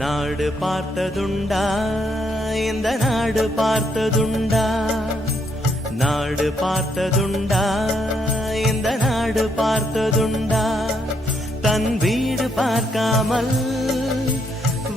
நாடு பார்த்ததுண்டா, இந்த நாடு பார்த்ததுண்டா, நாடு பார்த்ததுண்டா, இந்த நாடு பார்த்ததுண்டா. தன் வீடு பார்க்காமல்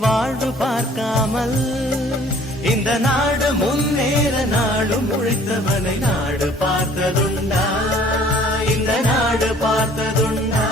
வாழ்வு பார்க்காமல் இந்த நாடு முன்னேற நாடும் உழைத்தவனை நாடு பார்த்ததுண்டா, இந்த நாடு பார்த்ததுண்டா,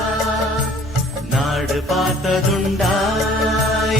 நாடு பார்த்ததுண்டா,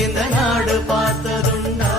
இந்த நாடு பார்த்ததுண்டா.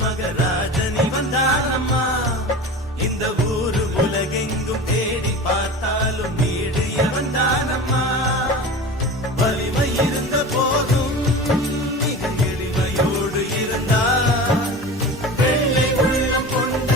மகராஜனி வந்தானம்மா, இந்த ஊரு உலகெங்கும் தேடி பார்த்தாலும் வீடு வந்தானம்மா. வலிமை இருந்த போதும் மிக எளிமையோடு இருந்தார், வெள்ளை உள்ளம் கொண்ட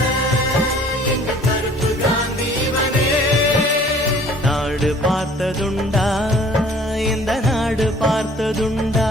எங்கள் கருப்பு காந்திவனே. நாடு பார்த்ததுண்டா, இந்த நாடு பார்த்ததுண்டா.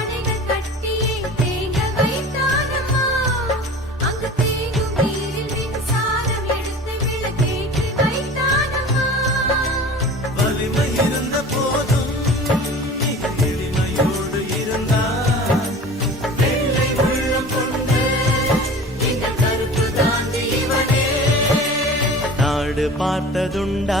நாடு பார்த்ததுண்டா,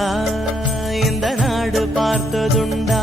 இந்த நாடு பார்த்ததுண்டா.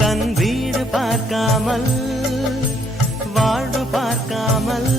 தன் வீடு பார்க்காமல் வாழ்வு பார்க்காமல்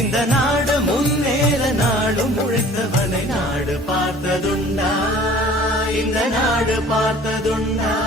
இந்த நாடு முன்னேற நாடும் உழைத்தவனை நாடு பார்த்ததுண்டா, இந்த நாடு பார்த்ததுண்டா.